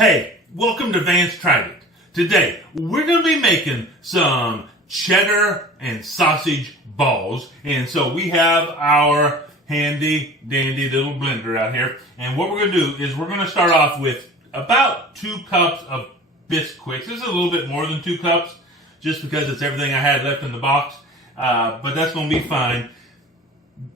Hey, welcome to Vance Tried It. Today, we're going to be making some cheddar and sausage balls. And so we have our handy dandy little blender out here. And what we're going to do is we're going to start off with about 2 cups of Bisquick. This is a little bit more than 2 cups just because it's everything I had left in the box. But that's going to be fine.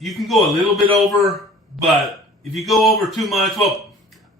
You can go a little bit over, but if you go over too much, well,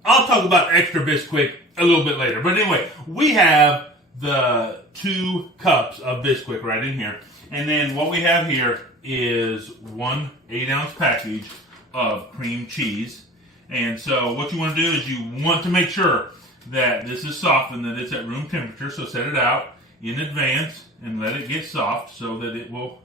I'll talk about extra Bisquick a little bit later. But anyway, we have the 2 cups of Bisquick right in here. And then what we have here is 1 8-ounce package of cream cheese. And so what you want to do is you want to make sure that this is softened, that it's at room temperature. So set it out in advance and let it get soft so that it will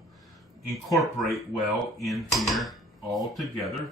incorporate well in here all together.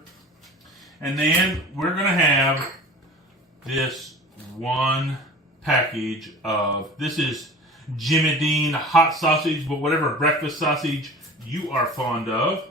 And then we're going to have this 1 package of, this is Jimmy Dean hot sausage, but whatever breakfast sausage you are fond of.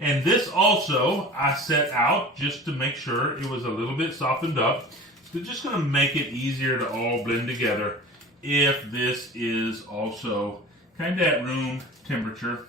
And this also I set out just to make sure it was a little bit softened up. So just going to make it easier to all blend together if this is also kind of at room temperature.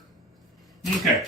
Okay,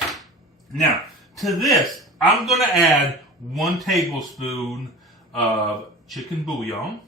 now to this I'm going to add 1 tablespoon of chicken bouillon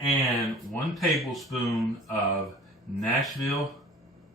and 1 tablespoon of Nashville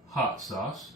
hot sauce.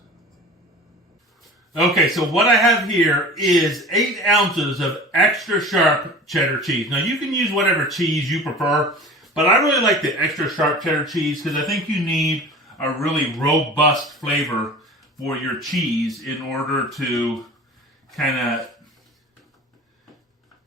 Okay, so what I have here is 8 ounces of extra sharp cheddar cheese. Now you can use whatever cheese you prefer, but I really like the extra sharp cheddar cheese because I think you need a really robust flavor for your cheese in order to kind of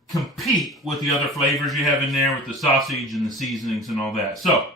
compete with the other flavors you have in there with the sausage and the seasonings and all that. So,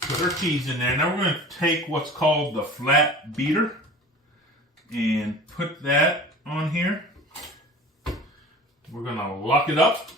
put our cheese in there. Now we're going to take what's called the flat beater and put that on here. We're going to lock it up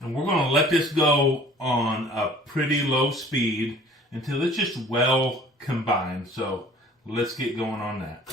and we're going to let this go on a pretty low speed until it's just well combined. So, let's get going on that.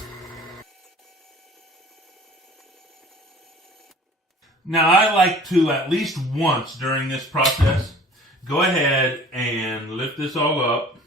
Now, I like to, at least once during this process, go ahead and lift this all up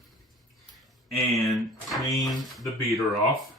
and clean the beater off.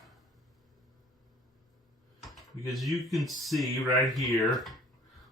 Because you can see right here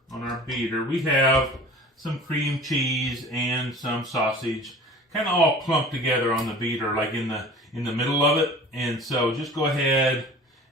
on our beater, we have some cream cheese and some sausage kind of all clumped together on the beater, like in the middle of it. And so just go ahead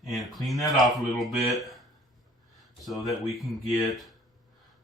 and clean that off a little bit, so that we can get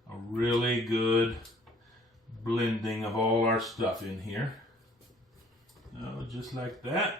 a really good blending of all our stuff in here. Just like that.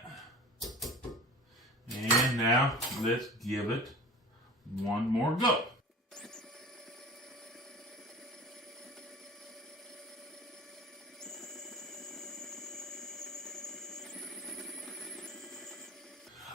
And now let's give it one more go.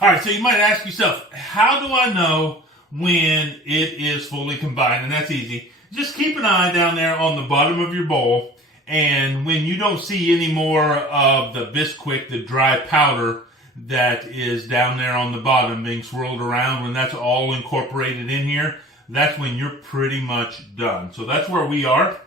All right, so you might ask yourself, how do I know when it is fully combined? And that's easy. Just keep an eye down there on the bottom of your bowl, and when you don't see any more of the Bisquick, the dry powder that is down there on the bottom being swirled around, when that's all incorporated in here, that's when you're pretty much done. So that's where we are.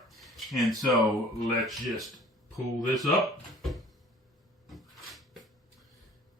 And so let's just pull this up.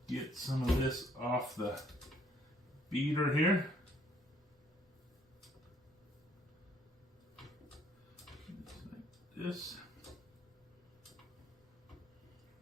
Get some of this off the beater here. Like this.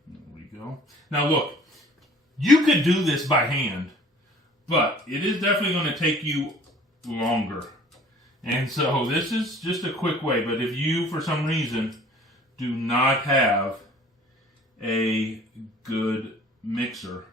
There we go. Now look, you could do this by hand, but it is definitely going to take you longer. And so this is just a quick way, but if you, for some reason, do not have a good mixer,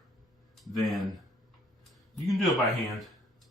then you can do it by hand.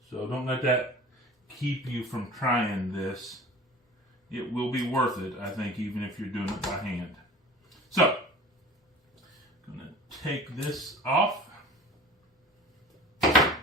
So don't let that keep you from trying this. It will be worth it, I think, even if you're doing it by hand. So, I'm going to take this off. Get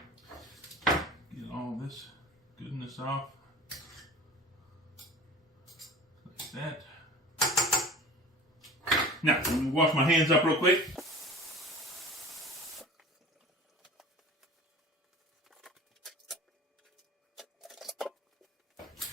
all this goodness off. Like that. Now, let me wash my hands up real quick.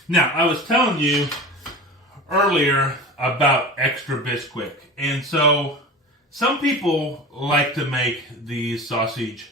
Now, I was telling you earlier about extra Bisquick. And so some people like to make these sausage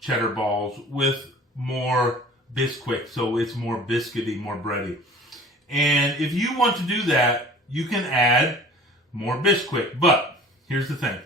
cheddar balls with more Bisquick, so it's more biscuity, more bready. And if you want to do that, you can add more Bisquick. But here's the thing.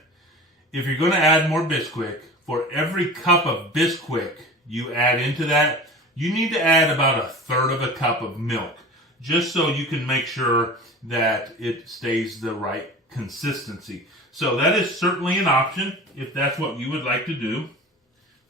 If you're going to add more Bisquick, for every cup of Bisquick you add into that, you need to add about 1/3 of a cup of milk, just so you can make sure that it stays the right consistency. So that is certainly an option. If that's what you would like to do,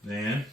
then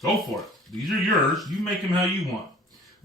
go for it. These are yours. You make them how you want.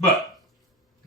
But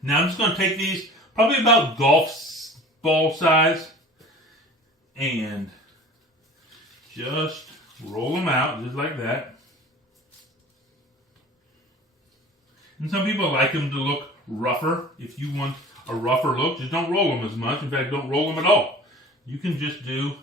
now I'm just going to take these, probably about golf ball size, and just roll them out just like that. And some people like them to look rougher. If you want a rougher look, just don't roll them as much. In fact, don't roll them at all. You can just do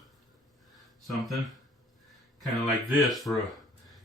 something kind of like this for a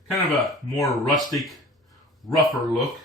kind of a more rustic, rougher look.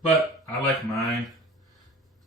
But I like mine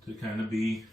to kind of be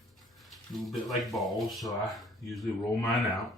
a little bit like balls, so I usually roll mine out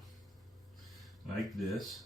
like this.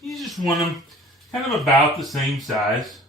You just want them kind of about the same size,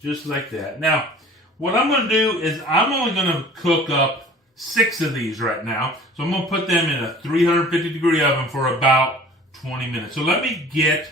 just like that. Now, what I'm going to do is I'm only going to cook up 6 of these right now. So I'm going to put them in a 350-degree oven for about 20 minutes. So let me get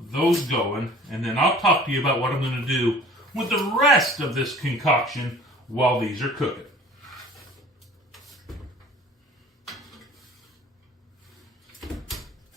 those going, and then I'll talk to you about what I'm going to do with the rest of this concoction while these are cooking.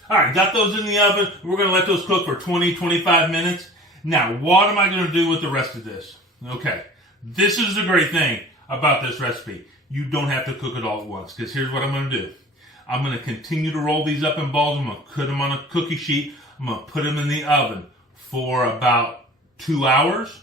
All right, got those in the oven. We're going to let those cook for 20-25 minutes. Now, what am I going to do with the rest of this? Okay, this is the great thing about this recipe. You don't have to cook it all at once, because here's what I'm going to do. I'm going to continue to roll these up in balls. I'm going to put them on a cookie sheet. I'm going to put them in the oven for about 2 hours.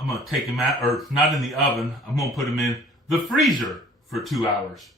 I'm going to take them out, or not in the oven. I'm going to put them in the freezer for 2 hours.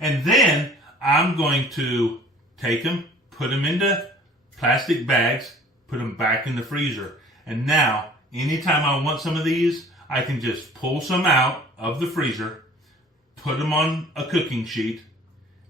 And then I'm going to take them, put them into plastic bags, put them back in the freezer. And now, anytime I want some of these, I can just pull some out of the freezer, put them on a cooking sheet,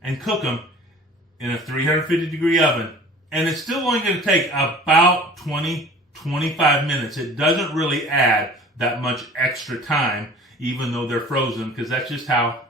and cook them in a 350-degree oven. And it's still only going to take about 20-25 minutes. It doesn't really add that much extra time, even though they're frozen, because that's just how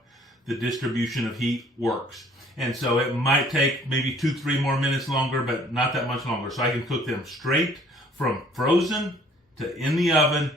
the distribution of heat works. And so it might take maybe 2-3 more minutes longer, but not that much longer. So I can cook them straight from frozen to in the oven,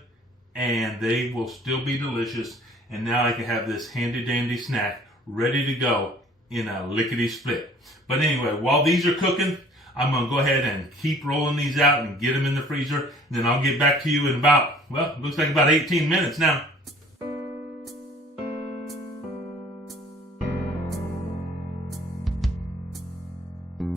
and they will still be delicious. And now I can have this handy-dandy snack ready to go in a lickety-split. But anyway, while these are cooking, I'm going to go ahead and keep rolling these out and get them in the freezer. And then I'll get back to you in about, well, it looks like about 18 minutes now.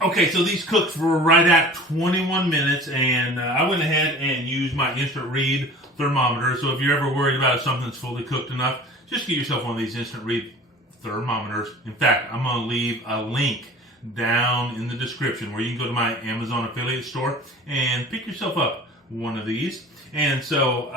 Okay, so these cooked for right at 21 minutes, and I went ahead and used my instant read thermometer. So if you're ever worried about if something's fully cooked enough, just get yourself one of these instant read thermometers. In fact, I'm going to leave a link down in the description where you can go to my Amazon affiliate store and pick yourself up one of these. And so,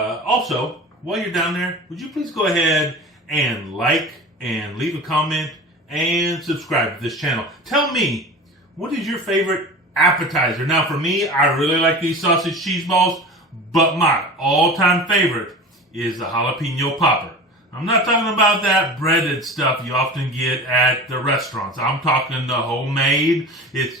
also, while you're down there, would you please go ahead and like and leave a comment and subscribe to this channel. Tell me, what is your favorite appetizer? Now, for me, I really like these sausage cheese balls, but my all-time favorite is the jalapeno popper. I'm not talking about that breaded stuff you often get at the restaurants. I'm talking the homemade. It's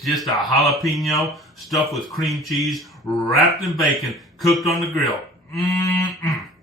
just a jalapeno stuffed with cream cheese, wrapped in bacon, cooked on the grill.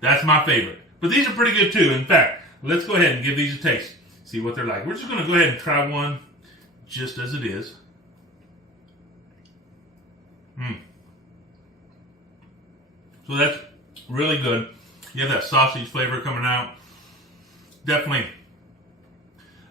That's my favorite. But these are pretty good too. In fact, let's go ahead and give these a taste. See what they're like. We're just going to go ahead and try one just as it is. So that's really good. You have that sausage flavor coming out. Definitely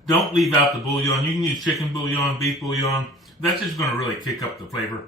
don't leave out the bouillon. You can use chicken bouillon, beef bouillon. That's just going to really kick up the flavor.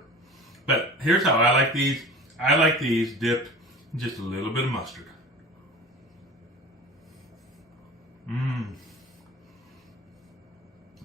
But here's how I like these. I like these dipped in just a little bit of mustard.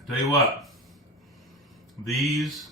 Tell you what, these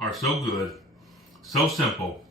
are so good, so simple.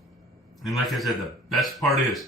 And like I said, the best part is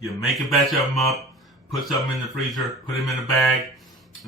you make a batch of them up, put something in the freezer, put them in a bag,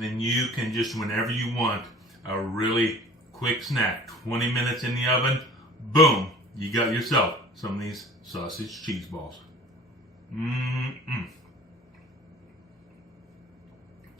and you can just, whenever you want, a really quick snack. 20 minutes in the oven, boom, you got yourself some of these sausage cheese balls.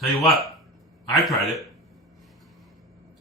Tell you what, I tried it.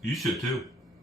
You should too.